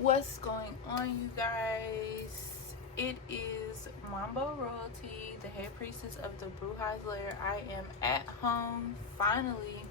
What's going on, you guys? It is Mambo Royalty, the head priestess of the Bruja's lair. I am at home finally,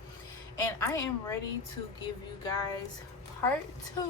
and I am ready to give you guys part 2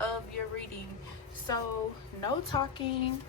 of your reading. So no talking,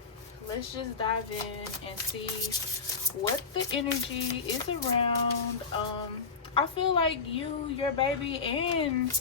let's just dive in and see what the energy is around. I feel like you, your baby, and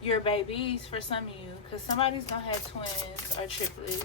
your babies for some of you, because somebody's gonna have twins or triplets.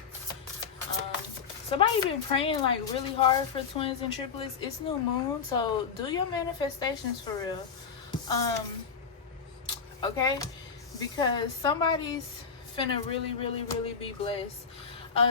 Somebody been praying like really hard for twins and triplets. It's new moon, so do your manifestations for real. Okay, because somebody's finna really be blessed.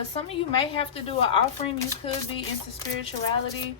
Some of you may have to do an offering. You could be into spirituality.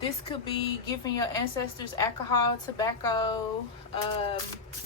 This could be giving your ancestors alcohol, tobacco,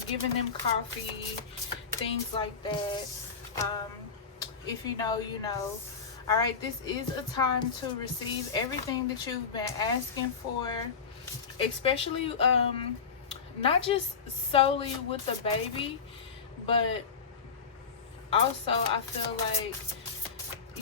giving them coffee, things like that. If you know, you know. All right, this is a time to receive everything that you've been asking for, especially not just solely with the baby, but also I feel like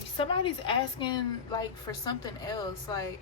somebody's asking like for something else. Like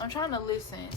I'm trying to listen.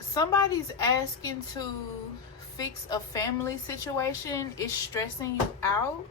Somebody's asking to fix a family situation. It's stressing you out.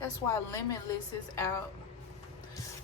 That's why Limitless is out.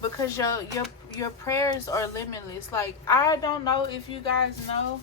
Because your prayers are limitless. Like, I don't know if you guys know.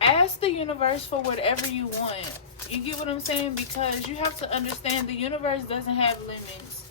Ask the universe for whatever you want. You get what I'm saying? Because you have to understand the universe doesn't have limits.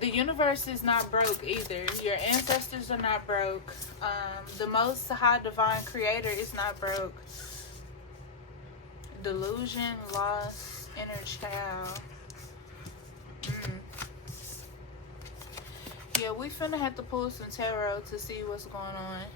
The universe is not broke either. Your ancestors are not broke. The Most High Divine Creator is not broke. Delusion, loss, inner child. Yeah, we finna have to pull some tarot to see what's going on.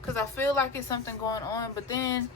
Because I feel like it's something going on. But then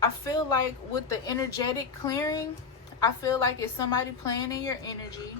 I feel like with the energetic clearing, I feel like it's somebody playing in your energy.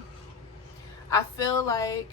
I feel like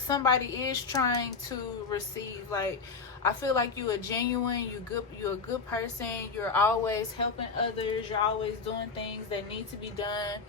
somebody is trying to receive. Like, I feel like you are genuine, you're a good person, you're always helping others, you're always doing things that need to be done.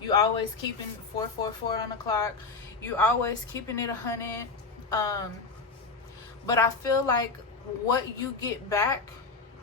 You always keeping 444 on the clock. You always keeping it 100. But I feel like what you get back,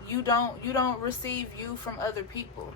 you don't receive you from other people.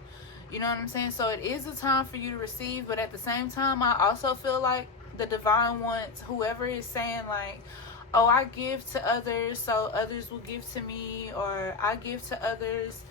You know what I'm saying? So it is a time for you to receive, but at the same time, I also feel like the divine wants whoever is saying like, oh, I give to others so others will give to me, or I give to others.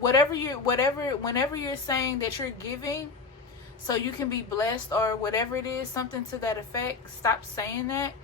Whenever you're saying that you're giving so you can be blessed or whatever it is, something to that effect, stop saying that,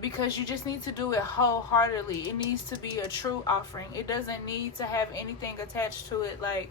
because you just need to do it wholeheartedly. It needs to be a true offering. It doesn't need to have anything attached to it like,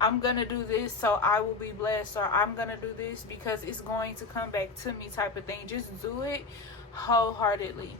I'm gonna do this so I will be blessed, or I'm gonna do this because it's going to come back to me type of thing. Just do it wholeheartedly.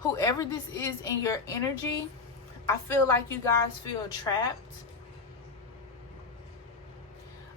Whoever this is in your energy, I feel like you guys feel trapped.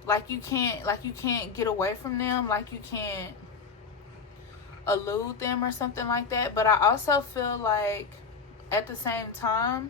Like you can't get away from them, like you can't elude them or something like that. But I also feel like at the same time,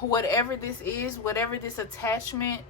whatever this is, whatever this attachment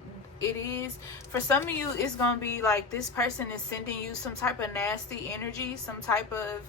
it is, for some of you, it's gonna be like this person is sending you some type of nasty energy, some type of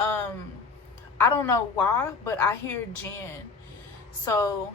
I don't know why, but I hear jinn. So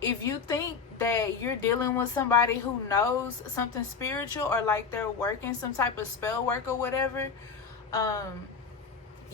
if you think that you're dealing with somebody who knows something spiritual, or like they're working some type of spell work or whatever,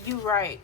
you right.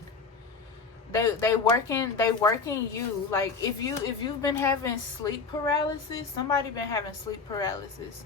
They working you. Like if you've been having sleep paralysis, somebody been having sleep paralysis.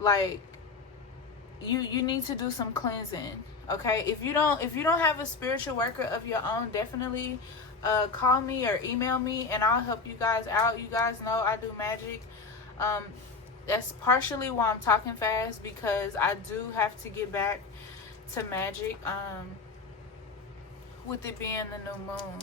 Like you need to do some cleansing. Okay, if you don't have a spiritual worker of your own, definitely call me or email me and I'll help you guys out. You guys know I do magic. That's partially why I'm talking fast, because I do have to get back to magic. With it being the new moon,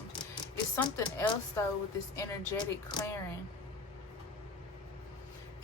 it's something else though with this energetic clearing.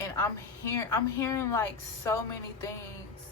And I'm hearing like so many things.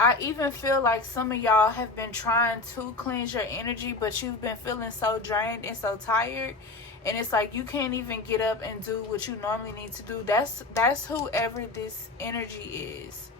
I even feel like some of y'all have been trying to cleanse your energy, but you've been feeling so drained and so tired, and it's like you can't even get up and do what you normally need to do. That's whoever this energy is.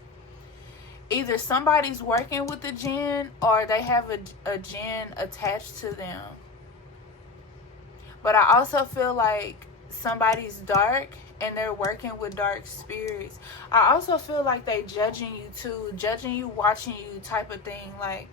Either somebody's working with the jinn, or they have a jinn attached to them. But I also feel like somebody's dark and they're working with dark spirits. I also feel like they judging you too, judging you, watching you type of thing, like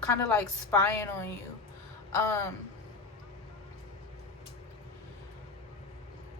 kind of like spying on you.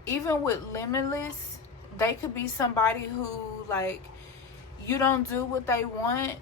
Even with Limitless, they could be somebody who, like, you don't do what they want,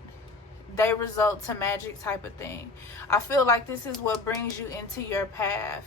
they result to magic type of thing. I feel like this is what brings you into your path.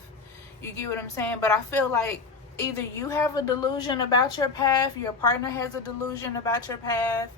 You get what I'm saying? But I feel like either you have a delusion about your path, your partner has a delusion about your path,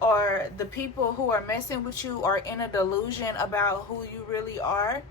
or the people who are messing with you are in a delusion about who you really are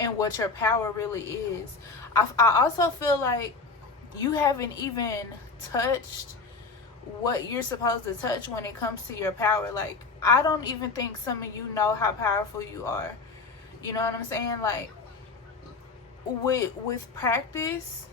and what your power really is. I also feel like you haven't even touched what you're supposed to touch when it comes to your power. Like, I don't even think some of you know how powerful you are. You know what I'm saying? Like, with practice,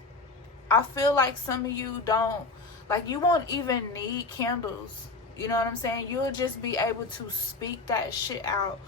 I feel like some of you don't, like, you won't even need candles. You know what I'm saying? You'll just be able to speak that shit out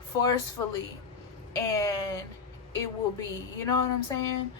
forcefully, and it will be, you know what I'm saying?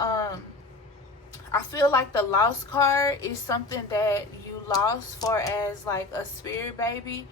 I feel like the lost card is something that you lost for as like a spirit baby.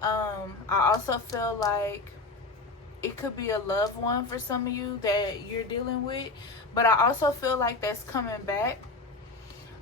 I also feel like it could be a loved one for some of you that you're dealing with, but I also feel like that's coming back.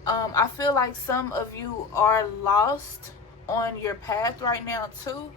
I feel like some of you are lost on your path right now too,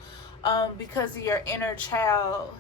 because of your inner child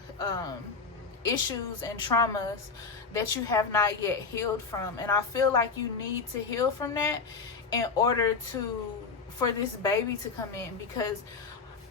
issues and traumas that you have not yet healed from. And I feel like you need to heal from that in order for this baby to come in, because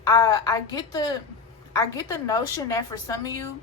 I get the notion that for some of you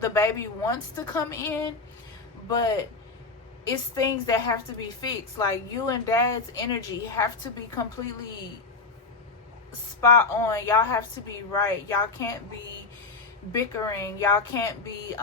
the baby wants to come in, but it's things that have to be fixed. Like, you and dad's energy have to be completely spot on. Y'all have to be right. Y'all can't be bickering. Y'all can't be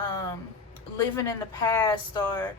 living in the past or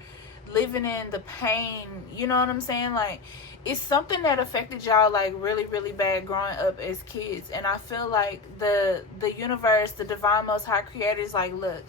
living in the pain. You know what I'm saying? Like, it's something that affected y'all like really, really bad growing up as kids. And I feel like the universe, the divine most high creator is like, look,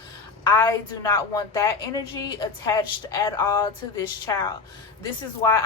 I do not want that energy attached at all to this child. This is why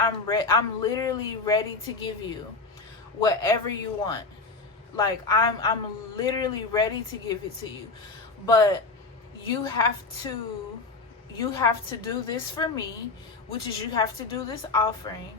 I'm literally ready to give you whatever you want. Like, I'm literally ready to give it to you. But you have to do this for me, which is you have to do this offering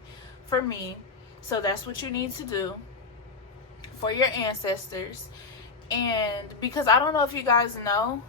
for me. So that's what you need to do for your ancestors. And because I don't know if you guys know,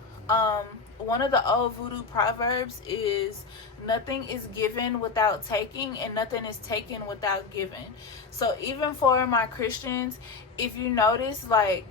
one of the old voodoo proverbs is nothing is given without taking, and nothing is taken without giving. So even for my Christians, if you notice, like,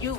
you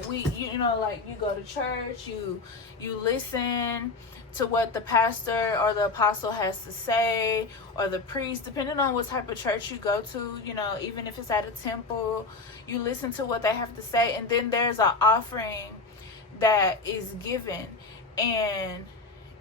know, like, you go to church, you listen to what the pastor or the apostle has to say, or the priest, depending on what type of church you go to, you know, even if it's at a temple, you listen to what they have to say, and then there's an offering that is given. And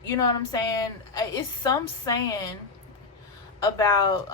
you know what I'm saying? It's some saying about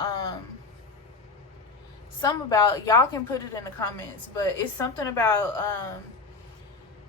y'all can put it in the comments, but it's something about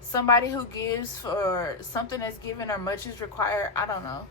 somebody who gives for something that's given or much is required. I don't know,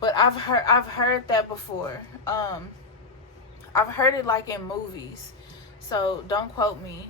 but I've heard that before. I've heard it like in movies, so don't quote me,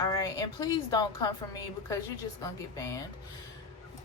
all right? And please don't come for me, because you're just gonna get banned.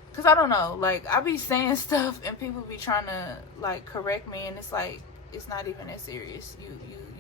Because I don't know, like, I be saying stuff and people be trying to like correct me, and it's like, it's not even that serious. You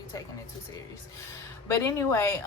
taking it too serious. But anyway,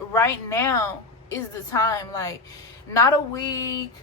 right now is the time. Like, not a week,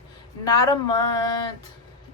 not a month,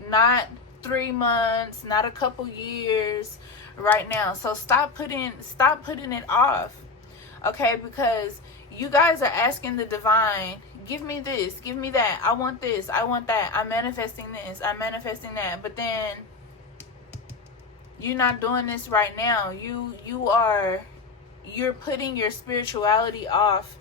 not 3 months, not a couple years, right now. So stop putting it off, okay? Because you guys are asking the divine, give me this, give me that, I want this, I want that, I'm manifesting this, I'm manifesting that. But then you're not doing this right now. You're putting your spirituality off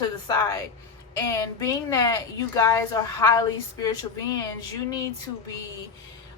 to the side. And being that you guys are highly spiritual beings, you need to be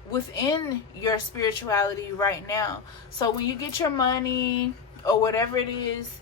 within your spirituality right now. So when you get your money or whatever it is,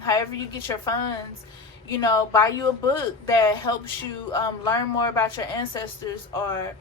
however you get your funds, you know, buy you a book that helps you learn more about your ancestors. Or,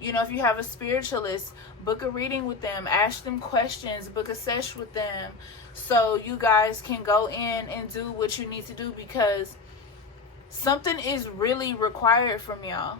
you know, if you have a spiritualist, book a reading with them, ask them questions, book a sesh with them, so you guys can go in and do what you need to do, because something is really required from y'all.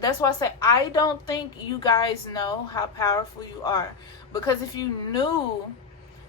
That's why I say I don't think you guys know how powerful you are, because if you knew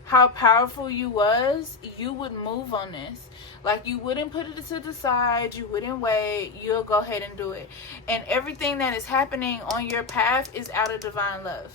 how powerful you was, you would move on this. Like, you wouldn't put it to the side, you wouldn't wait, you'll go ahead and do it. And everything that is happening on your path is out of divine love.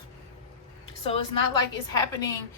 So it's not like it's happening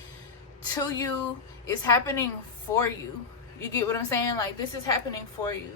to you, it's happening for you. You get what I'm saying? Like, this is happening for you.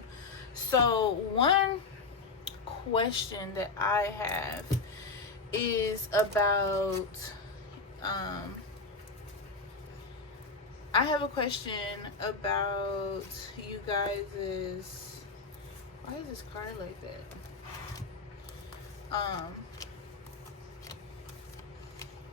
So one question that I have is about I have a question about you guys' why is this card like that?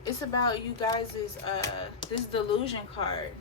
It's about you guys' this delusion card.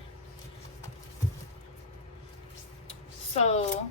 So,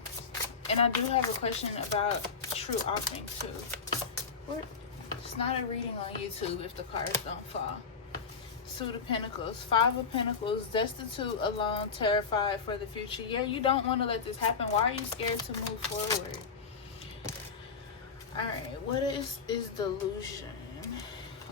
and I do have a question about true offerings too. It's not a reading on YouTube if the cards don't fall. Suit of Pentacles, Five of Pentacles, destitute, alone, terrified for the future. Yeah, you don't want to let this happen. Why are you scared to move forward? Alright, what is delusion?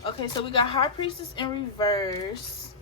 Okay, so we got High Priestess in reverse.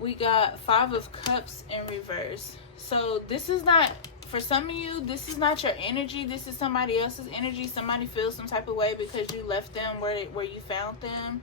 We got Five of Cups in reverse. So this is not, for some of you, this is not your energy. This is somebody else's energy. Somebody feels some type of way because you left them where you found them.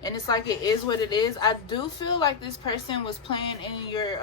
And it's like, it is what it is. I do feel like this person was playing in your,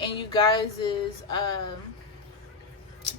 in you guys'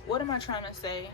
what am I trying to say?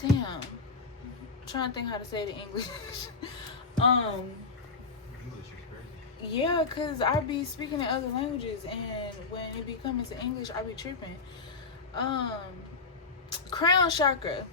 Damn. I'm trying to think how to say it in English. Yeah, because I be speaking in other languages, and when it be coming to English, I be tripping. Crown chakra.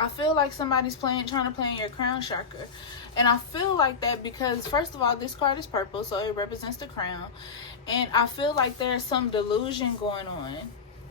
I feel like somebody's trying to play in your crown chakra. And I feel like that because, first of all, this card is purple, so it represents the crown. And I feel like there's some delusion going on.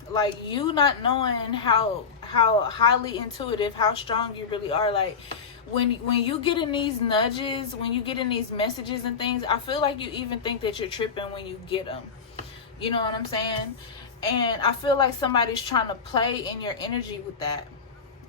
Like, you not knowing how highly intuitive, how strong you really are. Like, when you get in these nudges, when you get in these messages and things, I feel like you even think that you're tripping when you get them. You know what I'm saying? And I feel like somebody's trying to play in your energy with that.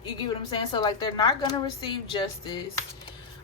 You get what I'm saying? So, like, they're not going to receive justice.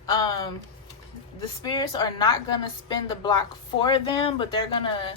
The spirits are not going to spin the block for them, but they're going to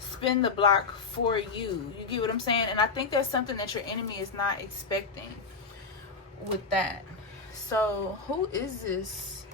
spin the block for you. You get what I'm saying? And I think that's something that your enemy is not expecting with that. So, who is this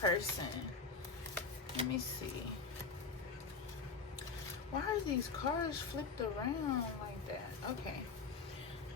person? Let me see. Why are these cards flipped around like that? Okay.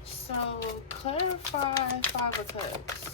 So, clarify Five of Cups.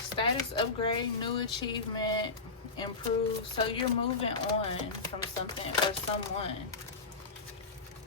Status upgrade, new achievement, improve. So, you're moving on from something or someone.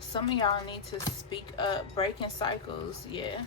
Some of y'all need to speak up. Breaking cycles. Yeah.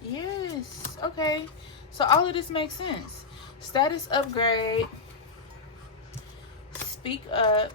Yes. Okay. So, all of this makes sense. Status upgrade. Speak up.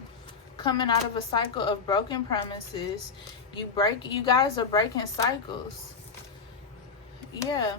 Coming out of a cycle of broken promises. You guys are breaking cycles. Yeah.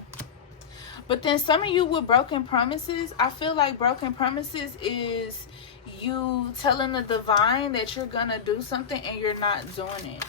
But then some of you with broken promises, I feel like broken promises is you telling the divine that you're gonna do something and you're not doing it.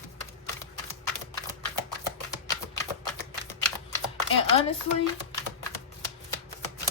And honestly,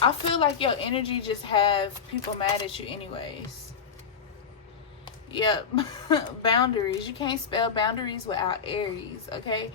I feel like your energy just have people mad at you anyways. Yep. Boundaries. You can't spell boundaries without Aries, okay?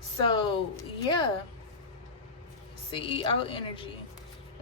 So, yeah. CEO energy.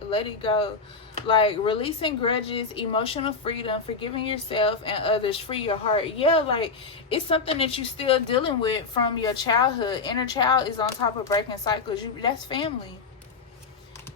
Let it go. Like, releasing grudges, emotional freedom, forgiving yourself and others, free your heart. Yeah, like, it's something that you're still dealing with from your childhood. Inner child is on top of breaking cycles. That's family.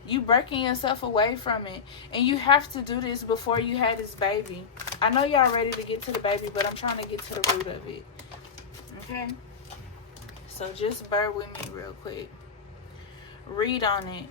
You breaking yourself away from it. And you have to do this before you have this baby. I know y'all ready to get to the baby, but I'm trying to get to the root of it. Okay? So just bear with me real quick. Read on it.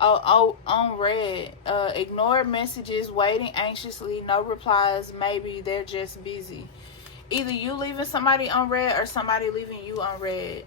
Oh, on red. Ignore messages, waiting anxiously, no replies, maybe they're just busy. Either you leaving somebody on red or somebody leaving you on red.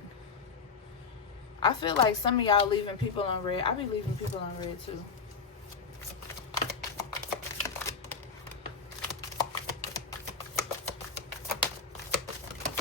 I feel like some of y'all leaving people on red. I be leaving people on red too.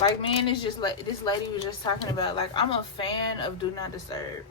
Like, me and this lady was just talking about, like, I'm a fan of Do Not Disturb.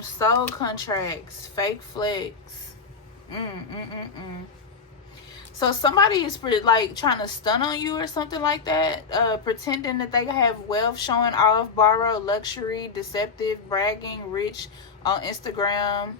Soul contracts, fake flex. So somebody is like trying to stun on you or something like that, pretending that they have wealth, showing off, borrow, luxury, deceptive, bragging, rich on Instagram,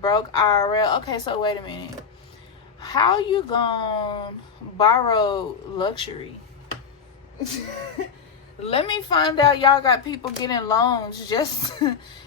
broke IRL. Okay, so wait a minute. How you gonna borrow luxury? Let me find out y'all got people getting loans just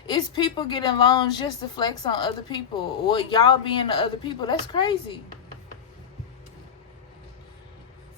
it's people getting loans just to flex on other people, or y'all being the other people. That's crazy.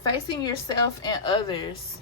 Facing yourself and others.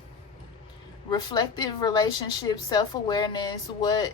Reflective relationships, self-awareness. What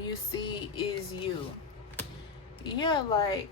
you see is you. Yeah, like,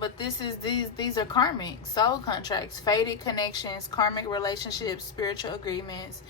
but these are karmic soul contracts, fated connections, karmic relationships, spiritual agreements,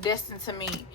destined to meet.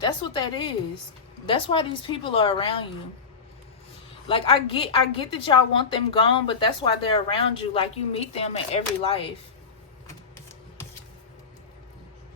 That's what that is. That's why these people are around you. Like, I get that y'all want them gone, but that's why they're around you. Like, you meet them in every life.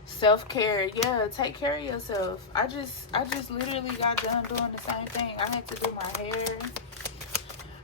Self-care. Yeah, take care of yourself. I just literally got done doing the same thing. I had to do my hair.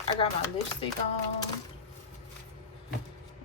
I got my lipstick on.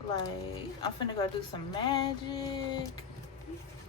Like, I'm finna go do some magic.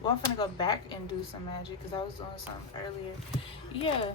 Well, I'm finna go back and do some magic because I was doing something earlier. Yeah.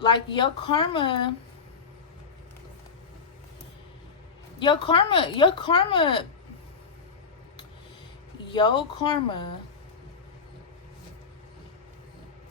Like, your karma,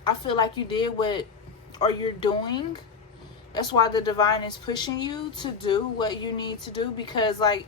I feel like you did what, or you're doing. That's why the divine is pushing you to do what you need to do, because, like,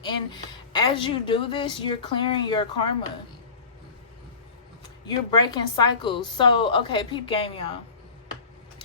as you do this, you're clearing your karma. You're breaking cycles. So, okay, peep game, y'all.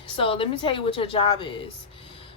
So, let me tell you what your job is.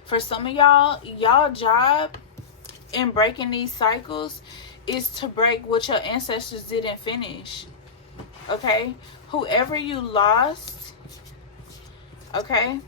For some of y'all job in breaking these cycles is to break what your ancestors didn't finish. Okay? Whoever you lost, okay?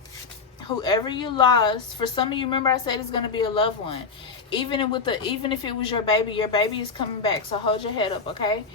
Whoever you lost, for some of you, remember I said it's going to be a loved one. Even if it was your baby is coming back. So hold your head up, okay?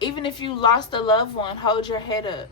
Even if you lost a loved one, hold your head up.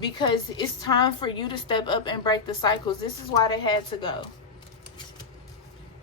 Because it's time for you to step up and break the cycles. This is why they had to go.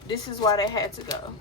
This is why they had to go.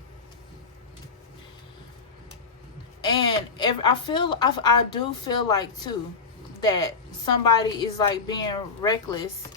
And I do feel like, too, that somebody is, like, being reckless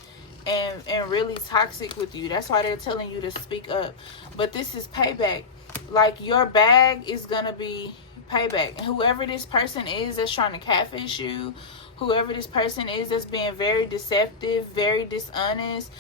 and really toxic with you. That's why they're telling you to speak up. But this is payback. Like, your bag is gonna be payback. And whoever this person is that's trying to catfish you, whoever this person is that's being very deceptive, very dishonest,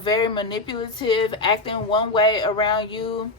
very manipulative, acting one way around you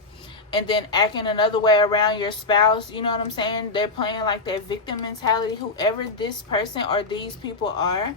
and then acting another way around your spouse, you know what I'm saying? They're playing like that victim mentality. Whoever this person or these people are,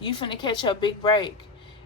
you finna catch your big break.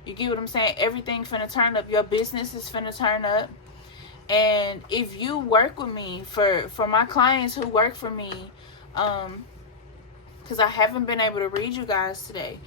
You get what I'm saying? Everything finna turn up. Your business is finna turn up. And if you work with me, for my clients who work for me, because I haven't been able to read you guys today.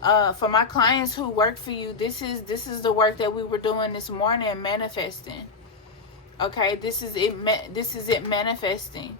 For my clients who work for you, this is the work that we were doing this morning, manifesting. Okay, this is it manifesting.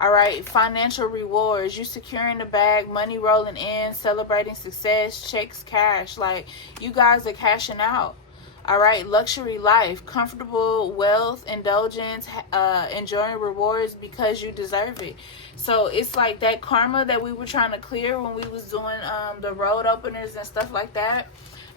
All right, financial rewards, you securing the bag, money rolling in, celebrating success, checks, cash. Like, you guys are cashing out. All right, luxury life, comfortable wealth, indulgence, enjoying rewards because you deserve it. So it's like that karma that we were trying to clear when we was doing the road openers and stuff like that,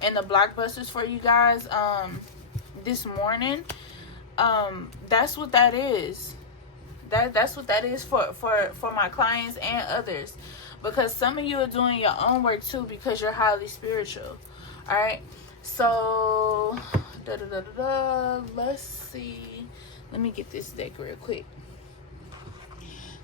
and the blockbusters for you guys this morning. That's what that is. That's what that is for my clients and others. because some of you are doing your own work too because you're highly spiritual. All right, so let's see. Let me get this deck real quick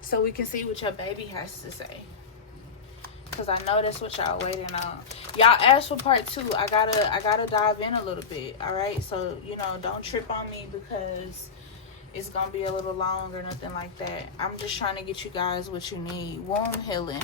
so we can see what your baby has to say, because I know that's what y'all waiting on. Y'all asked for part 2. I gotta dive in a little bit. All right, so you know, don't trip on me because it's gonna be a little long or nothing like that. I'm just trying to get you guys what you need. Womb healing,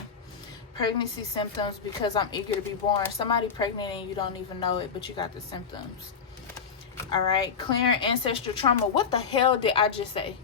pregnancy symptoms, because I'm eager to be born. Somebody pregnant and you don't even know it, but you got the symptoms. All right, clearing ancestral trauma. What the hell did I just say?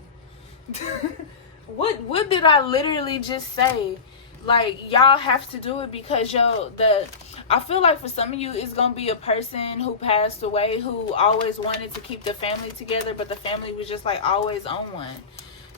What did I literally just say? Like, y'all have to do it because I feel like for some of you, it's gonna be a person who passed away who always wanted to keep the family together, but the family was just like always on one.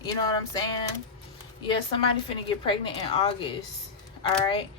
You know what I'm saying? Yeah, somebody finna get pregnant in August. All right,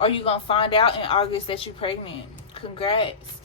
or you gonna find out in August that you're pregnant. Congrats.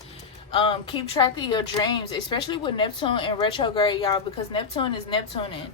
Keep track of your dreams, especially with Neptune in retrograde, y'all, because Neptune is Neptuning,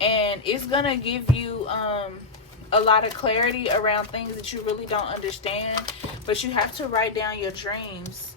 and it's gonna give you a lot of clarity around things that you really don't understand, but you have to write down your dreams.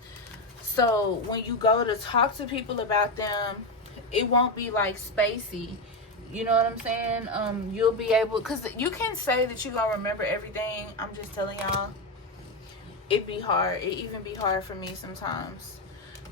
So when you go to talk to people about them, it won't be like spacey. You know what I'm saying? You'll be able, because you can say that you're gonna remember everything. I'm just telling y'all, it'd be hard. It even be hard for me sometimes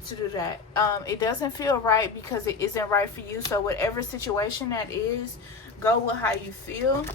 to do that. It doesn't feel right because it isn't right for you. So whatever situation that is, go with how you feel.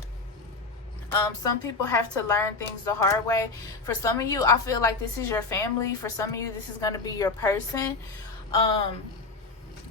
Some people have to learn things the hard way. For some of you, I feel like this is your family. For some of you, this is going to be your person.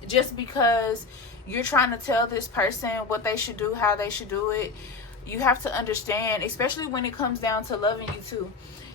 Just because you're trying to tell this person what they should do, how they should do it, you have to understand, especially when it comes down to loving you too.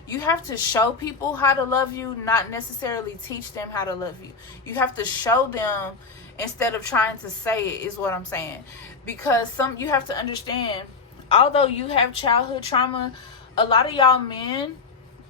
You have to show people how to love you, not necessarily teach them how to love you. You have to show them instead of trying to say it, is what I'm saying. Because you have to understand, although you have childhood trauma, a lot of y'all men,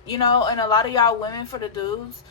you know, and a lot of y'all women for the dudes,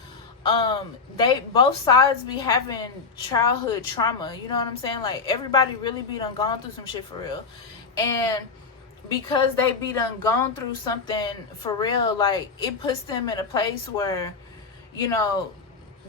they both sides be having childhood trauma. You know what I'm saying? Like, everybody really be done gone through some shit for real. And because they be done gone through something for real, like, it puts them in a place where, you know,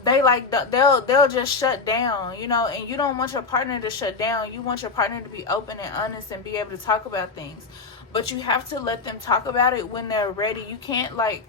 they like, they'll just shut down, you know. And you don't want your partner to shut down. You want your partner to be open and honest and be able to talk about things, but you have to let them talk about it when they're ready. You can't like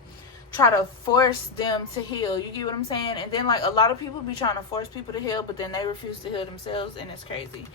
try to force them to heal. You get what I'm saying? And then like a lot of people be trying to force people to heal, but then they refuse to heal themselves, and it's crazy.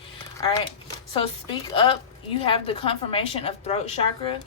All right, so speak up. You have the confirmation of throat chakra,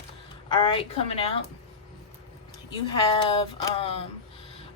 all right, coming out. You have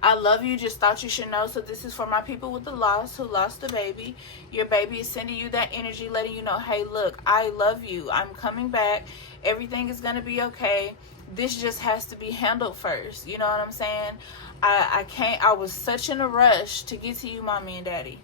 I love you, just thought you should know. So this is for my people with the loss, who lost the baby. Your baby is sending you that energy, letting you know, hey, look, I love you. I'm coming back. Everything is going to be okay. This just has to be handled first. You know what I'm saying? I was such in a rush to get to you, mommy and daddy.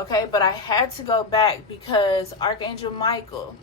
Okay, but I had to go back because Archangel Michael,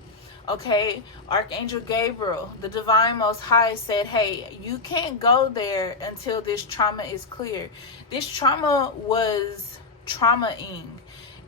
okay, Archangel Gabriel, the Divine Most High said, hey, you can't go there until this trauma is clear. This trauma was trauma-ing,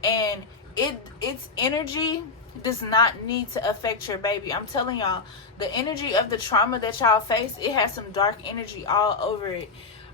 and its energy does not need to affect your baby. I'm telling y'all, the energy of the trauma that y'all face, it has some dark energy all over it.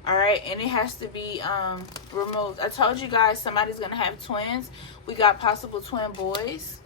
All right, and it has to be removed. I told you guys somebody's gonna have twins. We got possible twin boys.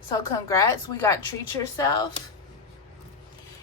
So congrats. We got treat yourself.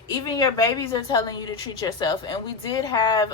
Even your babies are telling you to treat yourself. And we did have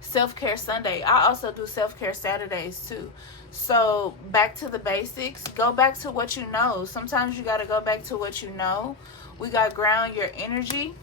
self-care Sunday. I also do self-care Saturdays too. So back to the basics. Go back to what you know. Sometimes you got to go back to what you know. We got ground your energy.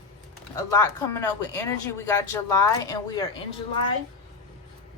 A lot coming up with energy. We got July, and we are in July.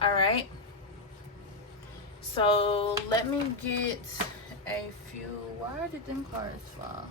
All right. So let me get a few. Why did them cards fall?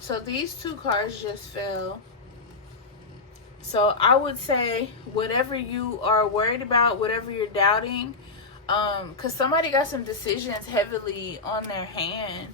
So these two cards just fell. So I would say whatever you are worried about, whatever you're doubting, because somebody got some decisions heavily on their hand.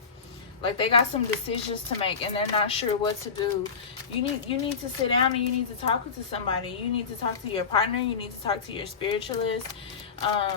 Like, they got some decisions to make and they're not sure what to do. You need to sit down and you need to talk to somebody. You need to talk to your partner. You need to talk to your spiritualist.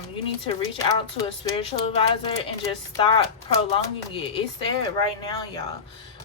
You need to reach out to a spiritual advisor and just stop prolonging it. It's there right now, y'all.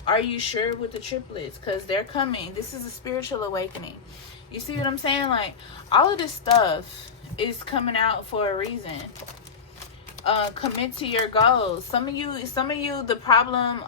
Are you sure with the triplets? Because they're coming. This is a spiritual awakening. You see what I'm saying? Like, all of this stuff is coming out for a reason. Commit to your goals. Some of you, the problem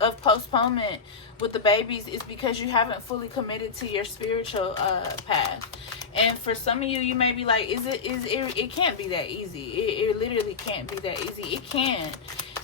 of postponement with the babies is because you haven't fully committed to your spiritual path. And for some of you, you may be like, it can't be that easy. It literally can't be that easy. It can.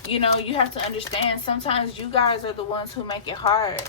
You know, you have to understand, sometimes you guys are the ones who make it hard.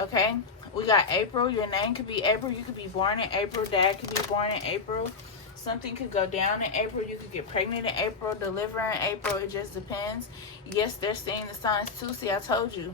Okay? We got April. Your name could be April. You could be born in April. Dad could be born in April. Something could go down in April. You could get pregnant in April, deliver in April. It just depends. Yes, they're seeing the signs too. See, I told you.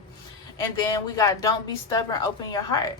And then we got don't be stubborn, open your heart.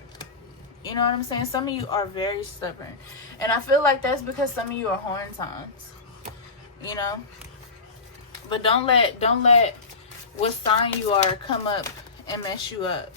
You know what I'm saying? Some of you are very stubborn. And I feel like that's because some of you are horn signs. You know? But don't let what sign you are come up and mess you up.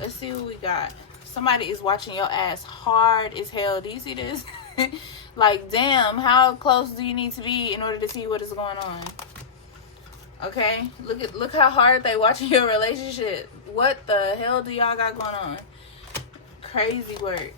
Let's see what we got. Somebody is watching your ass hard as hell. Do you see this? Like, damn, how close do you need to be in order to see what is going on? Okay? Look how hard they watching your relationship. What the hell do y'all got going on? Crazy work.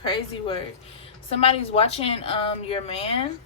Crazy work. Somebody's watching your man.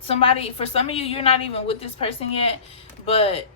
Somebody, for some of you, you're not even with this person yet, but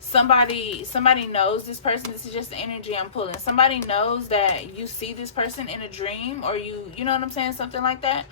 somebody knows this person. This is just the energy I'm pulling. Somebody knows that you see this person in a dream, or you know what I'm saying, something like that.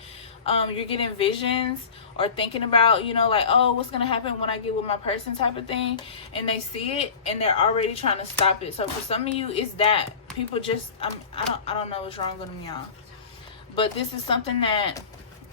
You're getting visions or thinking about, you know, like, oh, what's gonna happen when I get with my person type of thing, and they see it and they're already trying to stop it. So for some of you, it's that people just I don't know what's wrong with them, y'all, but this is something that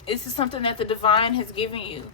the divine has given you.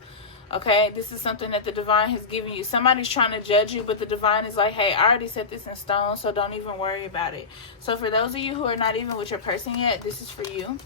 Okay, this is something that the divine has given you. Somebody's trying to judge you, but the divine is like, hey, I already set this in stone, so don't even worry about it. So for those of you who are not even with your person yet, this is for you.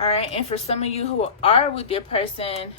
All right, and for some of you who are with your person,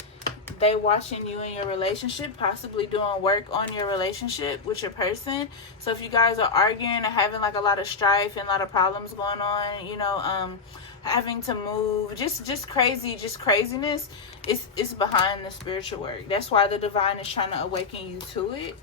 they watching you in your relationship, possibly doing work on your relationship with your person. So if you guys are arguing or having like a lot of strife and a lot of problems going on, you know, having to move, just craziness, it's behind the spiritual work. That's why the divine is trying to awaken you to it.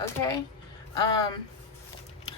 Okay?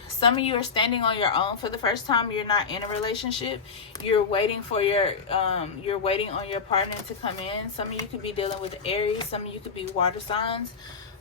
Some of you are standing on your own for the first time. You're not in a relationship. You're waiting for you're waiting on your partner to come in. Some of you could be dealing with Aries. Some of you could be water signs.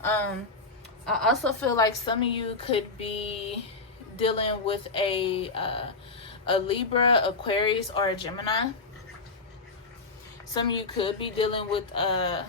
I also feel like some of you could be dealing with a Libra, Aquarius, or a Gemini. Some of you could be dealing with a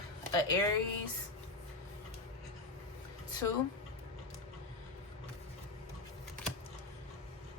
Aries too.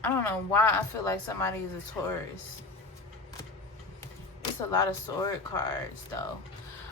I don't know why I feel like somebody is a Taurus. It's a lot of sword cards though.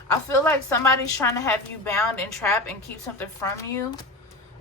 I feel like somebody's trying to have you bound and trapped and keep something from you.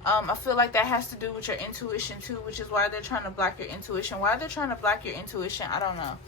I feel like that has to do with your intuition too, which is why they're trying to block your intuition. Why they're trying to block your intuition, I don't know.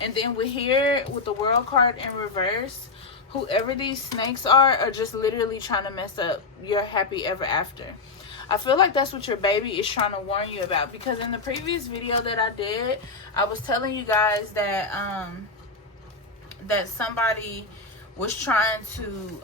And then we're here with the World card in reverse. Whoever these snakes are just literally trying to mess up your happy ever after. I feel like that's what your baby is trying to warn you about, because in the previous video that I did, I was telling you guys that that somebody was trying to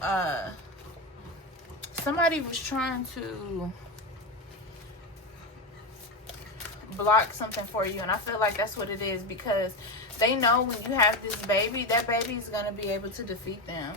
block something for you, and I feel like that's what it is, because they know when you have this baby, that baby is going to be able to defeat them.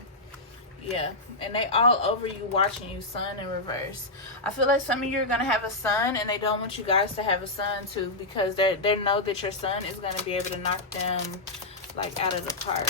Yeah, and they all over you, watching you, sun in reverse. I feel like some of you are going to have a son, and they don't want you guys to have a son too, because they know that your son is going to be able to knock them like out of the park.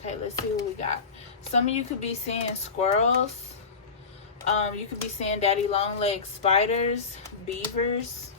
Okay, let's see what we got. Some of you could be seeing squirrels. You could be seeing daddy long legs spiders, beavers.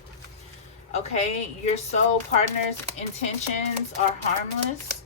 Okay, your soul partner's intentions are harmless,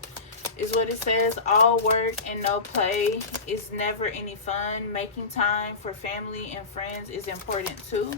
is what it says. All work and no play is never any fun. Making time for family and friends is important too.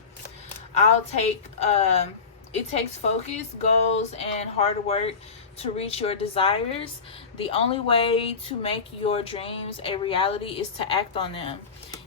It takes focus, goals, and hard work to reach your desires. The only way to make your dreams a reality is to act on them.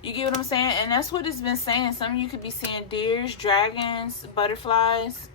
You get what I'm saying? And that's what it's been saying. Some of you could be seeing deers, dragons, butterflies.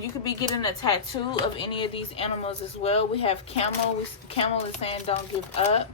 You could be getting a tattoo of any of these animals as well. We have Camel. Camel is saying don't give up.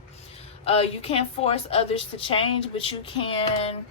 You can't force others to change, but you can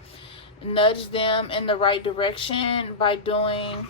nudge them in the right direction by doing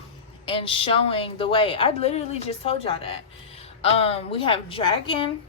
and showing the way. I literally just told y'all that. We have Dragon.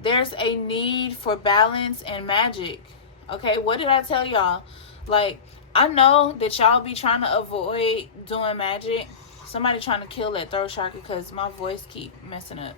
There's a need for balance and magic. Okay, what did I tell y'all? Like, I know that y'all be trying to avoid doing magic. Somebody trying to kill that throat chakra because my voice keep messing up.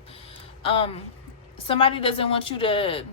Somebody doesn't want you to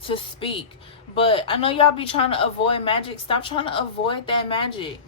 speak. But I know y'all be trying to avoid magic. Stop trying to avoid that magic.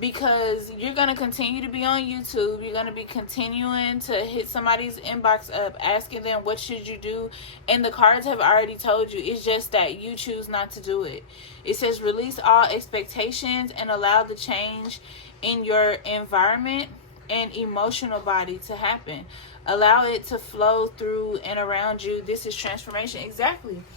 Because you're going to continue to be on YouTube. You're going to be continuing to hit somebody's inbox up, asking them, what should you do? And the cards have already told you. It's just that you choose not to do it. It says, release all expectations and allow the change in your environment and emotional body to happen. Allow it to flow through and around you. This is transformation. Exactly.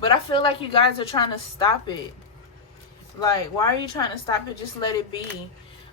But I feel like you guys are trying to stop it. Like, why are you trying to stop it? Just let it be.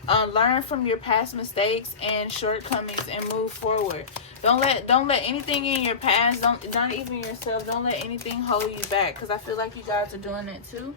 Learn from your past mistakes and shortcomings and move forward. Don't let anything in your past, not even yourself, don't let anything hold you back. Because I feel like you guys are doing it too.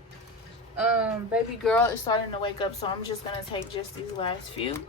Baby girl is starting to wake up, so I'm just going to take just these last few.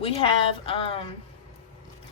We have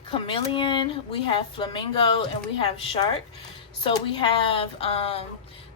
chameleon, we have flamingo, and we have shark. So we have,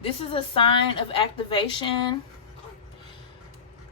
this is a sign of activation.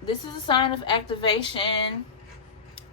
This is a sign of activation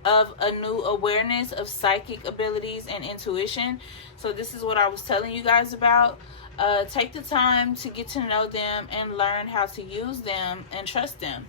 of a new awareness of psychic abilities and intuition. So this is what I was telling you guys about. Take the time to get to know them and learn how to use them and trust them.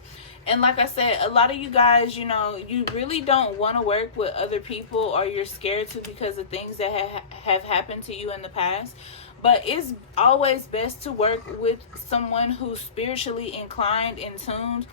And like I said, a lot of you guys, you know, you really don't want to work with other people, or you're scared to because of things that have happened to you in the past. But it's always best to work with someone who's spiritually inclined and tuned.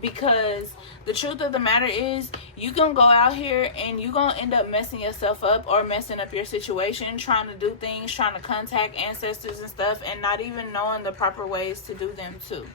Because the truth of the matter is, you gonna go out here and you gonna end up messing yourself up or messing up your situation, trying to do things, trying to contact ancestors and stuff, and not even knowing the proper ways to do them too.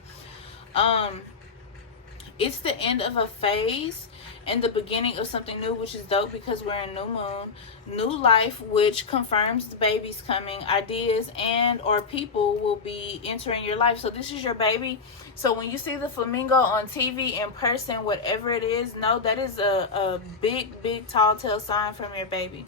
It's the end of a phase and the beginning of something new, which is dope because we're in new moon, new life, which confirms the baby's coming. Ideas and or people will be entering your life. So this is your baby. So when you see the flamingo on TV, in person, whatever it is, know that is a big tall tale sign from your baby.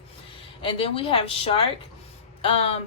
And then we have shark.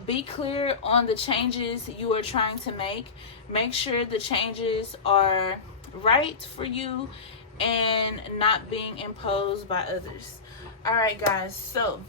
Be clear on the changes you are trying to make. Make sure the changes are right for you and not being imposed by others. All right, guys, so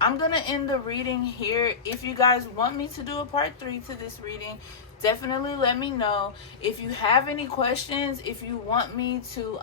I'm gonna end the reading here. If you guys want me to do a part 3 to this reading, definitely let me know. If you have any questions, if you want me to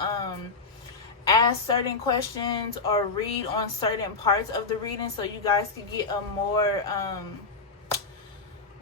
ask certain questions or read on certain parts of the reading so you guys could get a more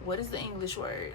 what is the English word?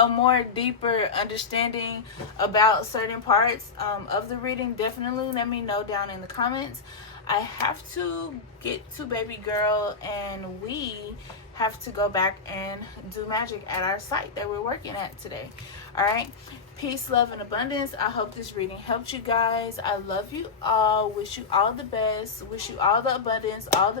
A more deeper understanding about certain parts of the reading, definitely let me know down in the comments. I have to get to baby girl, and we have to go back and do magic at our site that we're working at today. All right, peace, love, and abundance. I hope this reading helped you guys. I love you all. Wish you all the best. Wish you all the abundance, all the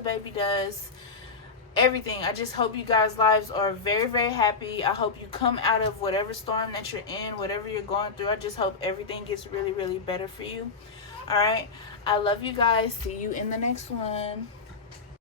baby does, everything. I just hope you guys' lives are very, very happy. I hope you come out of whatever storm that you're in, whatever you're going through. I just hope everything gets really, really better for you. All right, I love you guys. See you in the next one.